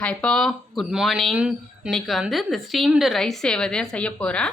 ஹைப்பா, good morning. இன்றைக்கி வந்து இந்த ஸ்டீம்டு ரைஸ் சேவதே செய்ய போகிறேன்.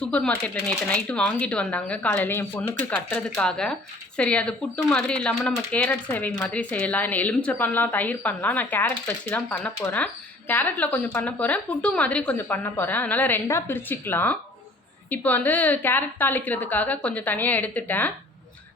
சூப்பர் மார்க்கெட்டில் நேற்று நைட்டு வாங்கிட்டு வந்தாங்க, காலையில் என் பொண்ணுக்கு கட்டுறதுக்காக. சரி, அது புட்டு மாதிரி இல்லாமல் நம்ம கேரட் சேவை மாதிரி செய்யலாம். எலுமிச்சை பண்ணலாம், தயிர் பண்ணலாம். நான் கேரட் வச்சு தான் பண்ண போகிறேன். கேரட்டில் கொஞ்சம் பண்ண போகிறேன், புட்டு மாதிரி கொஞ்சம் பண்ண போகிறேன். அதனால் ரெண்டாக பிரிச்சுக்கலாம். இப்போ வந்து கேரட் தாளிக்கிறதுக்காக கொஞ்சம் தனியாக எடுத்துட்டேன்.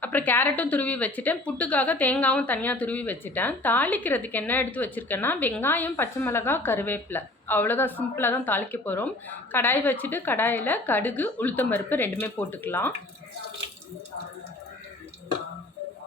அப்புறம் கேரட்டும் துருவி வச்சுட்டேன். புட்டுக்காக தேங்காயும் தனியாக துருவி வச்சுட்டேன். தாளிக்கிறதுக்கு என்ன எடுத்து வச்சுருக்கேன்னா, வெங்காயம், பச்சை மிளகாய், கருவேப்பிலை, அவ்வளோதான். சிம்பிளாக தான் தாளிக்க போகிறோம். கடாய் வச்சுட்டு கடாயில் கடுகு, உளுத்தம் பருப்பு ரெண்டுமே போட்டுக்கலாம்.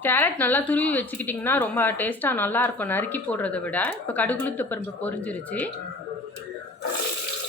கேரட் நல்லா துருவி வச்சுக்கிட்டிங்கன்னா ரொம்ப டேஸ்ட்டாக நல்லாயிருக்கும், நறுக்கி போடுறத விட. இப்போ கடுகு, உளுத்தம் பருப்பு பொரிஞ்சிருச்சு.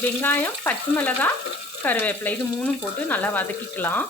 வெங்காயம், பச்சை மிளகாய், கருவேப்பிலை இது மூணும் போட்டு நல்லா வதக்கிக்கலாம்.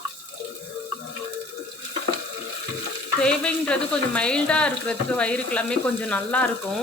சேவைங்கிறது கொஞ்சம் மைல்டாக இருக்கிறதுக்கு வயிறுக்கெல்லாமே கொஞ்சம் நல்லா இருக்கும்.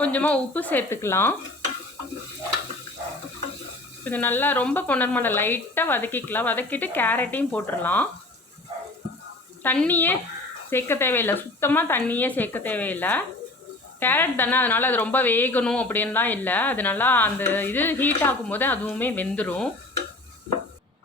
கொஞ்சமாக உப்பு சேர்த்துக்கலாம். இது நல்லா ரொம்ப பொன்னரமான லைட்டாக வதக்கிக்கலாம். வதக்கிட்டு கேரட்டையும் போட்டுடலாம். தண்ணியே சேர்க்க தேவையில்லை, சுத்தமாக தண்ணியே சேர்க்க தேவையில்லை. கேரட் தானே, அதனால் அது ரொம்ப வேகணும் அப்படின்லாம் இல்லை. அது நல்லா அந்த இது ஹீட் ஆகும்போது அதுவுமே வெந்துடும்.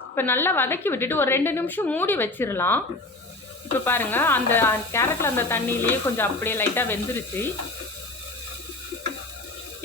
இப்போ நல்லா வதக்கி விட்டுட்டு ஒரு 2 நிமிஷம் மூடி வச்சிடலாம். இப்போ பாருங்கள், அந்த கேரட்டில் அந்த தண்ணியிலேயே கொஞ்சம் அப்படியே லைட்டாக வெந்துருச்சு.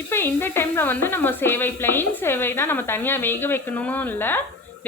இப்போ இந்த டைமில் வந்து நம்ம சேவை, பிளெயின் சேவை தான், நம்ம தனியாக வேக வைக்கணும்னு இல்லை,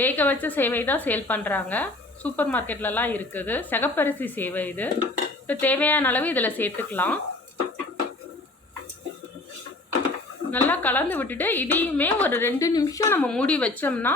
வேக வச்ச சேவை தான் சேல் பண்ணுறாங்க. சூப்பர் மார்க்கெட்லலாம் இருக்குது. சிகப்பரிசி சேவை இது. இப்போ தேவையான அளவு இதில் சேர்த்துக்கலாம். நல்லா கலந்து விட்டுட்டு இதையுமே ஒரு 2 நிமிஷம் நம்ம மூடி வச்சோம்னா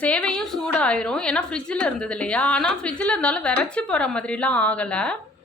சேவையும் சூடாயிரும். ஏன்னா ஃப்ரிட்ஜில் இருந்தது இல்லையா. ஆனால் ஃப்ரிட்ஜில் இருந்தாலும் விரைச்சி போகிற மாதிரிலாம் ஆகலை.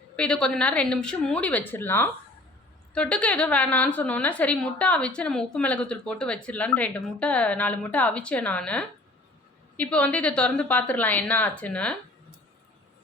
இப்போ இதை கொஞ்சம் நேரம் 2 நிமிஷம் மூடி வச்சிடலாம். தொட்டுக்க எதுவும் வேணான்னு சொன்னோன்னே சரி முட்டை அவிச்சு நம்ம உப்பு மிளகுத்தூள் போட்டு வச்சிடலான்னு 4 முட்டை அவிச்சேன் நான். இப்போ வந்து இதை திறந்து பார்த்துடலாம் என்ன ஆச்சுன்னு.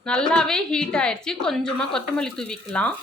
நல்லாவே ஹீட் ஆயிடுச்சு. கொஞ்சமாக கொத்தமல்லி தூவிக்கலாம்.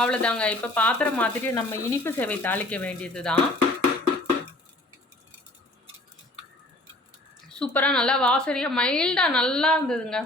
அவ்வளோதாங்க. இப்போ பாத்திரம் மாதிரி நம்ம இனிப்பு சேவை தாளிக்க வேண்டியது தான். சூப்பராக நல்லா வாசனையாக மைல்டாக நல்லா இருந்ததுங்க.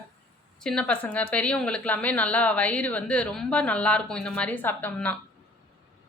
சின்ன பசங்க பெரியவங்களுக்கெல்லாமே நல்லா வயிறு வந்து ரொம்ப நல்லாயிருக்கும் இந்த மாதிரி சாப்பிட்டோம்னா.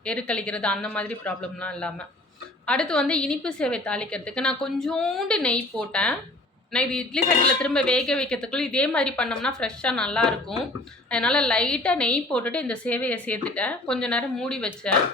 எருக்கழிக்கிறது அந்த மாதிரி ப்ராப்ளம்லாம் இல்லாமல். அடுத்து வந்து இனிப்பு சேவை தாளிக்கிறதுக்கு நான் கொஞ்சோண்டு நெய் போட்டேன். நான் இது இட்லி சட்டியில் திரும்ப வேக வைக்கிறதுக்குள்ள இதே மாதிரி பண்ணோம்னா ஃப்ரெஷ்ஷாக நல்லாயிருக்கும். அதனால் லைட்டாக நெய் போட்டுட்டு இந்த சேவையை சேர்த்துட்டேன். கொஞ்சம் நேரம் மூடி வச்சேன்.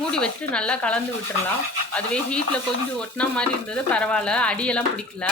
மூடி வச்சுட்டு நல்லா கலந்து விட்டுறலாம். அதுவே ஹீட்டில் கொஞ்சம் ஒட்டினா மாதிரி இருந்தது, பரவாயில்ல, அடியெல்லாம் பிடிக்கல.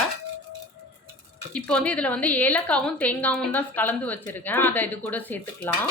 இப்போ வந்து இதில் வந்து ஏலக்காவும் தேங்காயும் தான் கலந்து வச்சுருக்கேன். அதை இது கூட சேர்த்துக்கலாம்.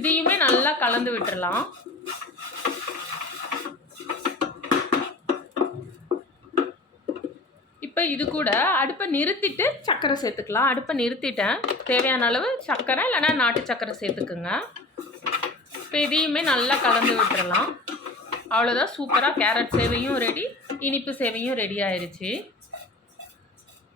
இதையுமே நல்லா கலந்து விட்டுறலாம். இப்போ இது கூட அடுப்பை நிறுத்திட்டு சர்க்கரை சேர்த்துக்கலாம். அடுப்பை நிறுத்திட்டேன். தேவையான அளவு சர்க்கரை இல்லைனா நாட்டு சர்க்கரை சேர்த்துக்குங்க. இப்போ இதையுமே நல்லா கலந்து விட்டுறலாம். அவ்வளோதான், சூப்பராக கேரட் சேவையும் ரெடி, இனிப்பு சேவையும் ரெடி ஆயிடுச்சு.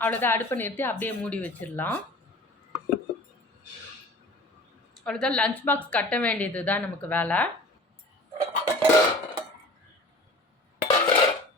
அவ்வளோதான், அடுப்பை நிறுத்தி அப்படியே மூடி வச்சிடலாம். அவ்வளோதான், லஞ்ச் பாக்ஸ் கட்ட வேண்டியது தான் நமக்கு வேலை.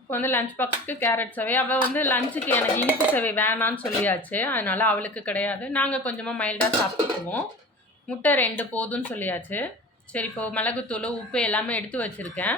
இப்போ வந்து லஞ்ச் பாக்ஸுக்கு கேரட் சேவை. அவள் வந்து லஞ்சுக்கு எனக்கு இனிப்பு சேவை வேணான்னு சொல்லியாச்சு. அதனால் அவளுக்கு கிடையாது. நாங்கள் கொஞ்சமாக மைல்டாக சாப்பிட்டுக்குவோம். முட்டை 2 போதும்னு சொல்லியாச்சு. சரி, இப்போது மிளகுத்தூள், உப்பு எல்லாமே எடுத்து வச்சுருக்கேன்.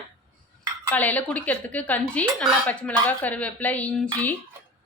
காலையில் குடிக்கிறதுக்கு கஞ்சி, நல்லா பச்சை மிளகாய், கருவேப்பிலை, இஞ்சி,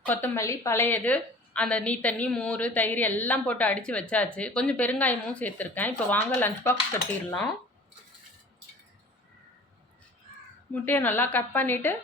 கொத்தமல்லி, பழையது, அந்த நீ தண்ணி, மோர், தயிர் எல்லாம் போட்டு அடித்து வச்சாச்சு. கொஞ்சம் பெருங்காயமும் சேர்த்துருக்கேன். இப்போ வாங்க லஞ்ச் பாக்ஸ் கட்டிடலாம். முட்டையை நல்லா கட் பண்ணிவிட்டு,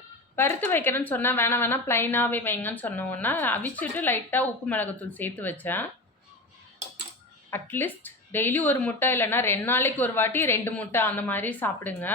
வறுத்து வைக்கிறேன்னு சொன்னால் வேணாம் ப்ளைனாகவே வைங்கன்னு சொன்னோன்னா அவிச்சிட்டு லைட்டாக உப்பு மிளகுத்தூள் சேர்த்து வச்சேன். அட்லீஸ்ட் டெய்லி ஒரு முட்டை இல்லைன்னா 2 நாளைக்கு ஒரு வாட்டி 2 முட்டை அந்த மாதிரி சாப்பிடுங்க.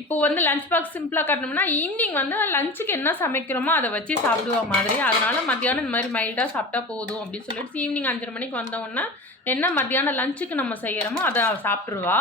இப்போது வந்து லஞ்ச் பாக்ஸ் சிம்பிளாக கட்டணும்னா ஈவினிங் வந்து லஞ்சுக்கு என்ன சமைக்கிறோமோ அதை வச்சு சாப்பிடுவா மாதிரி. அதனால் மத்தியானம் இந்த மாதிரி மைல்டாக சாப்பிட்டா போதும் அப்படின்னு சொல்லிட்டு ஈவினிங் 5:30 மணிக்கு வந்தோடனே என்ன மத்தியானம் லஞ்சுக்கு நம்ம செய்கிறோமோ அதை சாப்பிட்ருவா.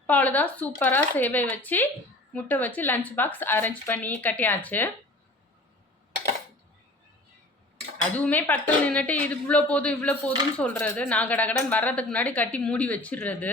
இப்போ அவ்வளோதான், சூப்பராக சேவை வச்சு முட்டை வச்சு லஞ்ச் பாக்ஸ் அரேஞ்ச் பண்ணி கட்டியாச்சு. அதுவுமே பக்கத்தில் நின்றுட்டு இது இவ்வளோ போதும்னு சொல்கிறது. நான் கடகடன் வர்றதுக்கு முன்னாடி கட்டி மூடி வச்சிடுறது.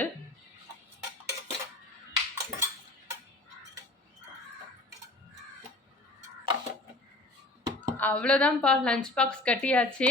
அவ்வளோதான்ப்பா, லஞ்ச் பாக்ஸ் கட்டியாச்சு.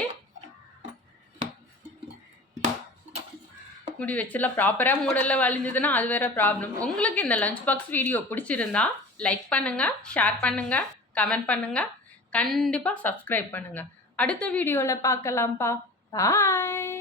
முடி வச்சிடலாம். ப்ராப்பராக மூடல வலிஞ்சதுன்னா அது வேற ப்ராப்ளம். உங்களுக்கு இந்த லஞ்ச் பாக்ஸ் வீடியோ பிடிச்சிருந்தா லைக் பண்ணுங்கள், ஷேர் பண்ணுங்கள், கமெண்ட் பண்ணுங்கள், கண்டிப்பாக சப்ஸ்கிரைப் பண்ணுங்கள். அடுத்த வீடியோவில் பார்க்கலாம்ப்பா. பாய்.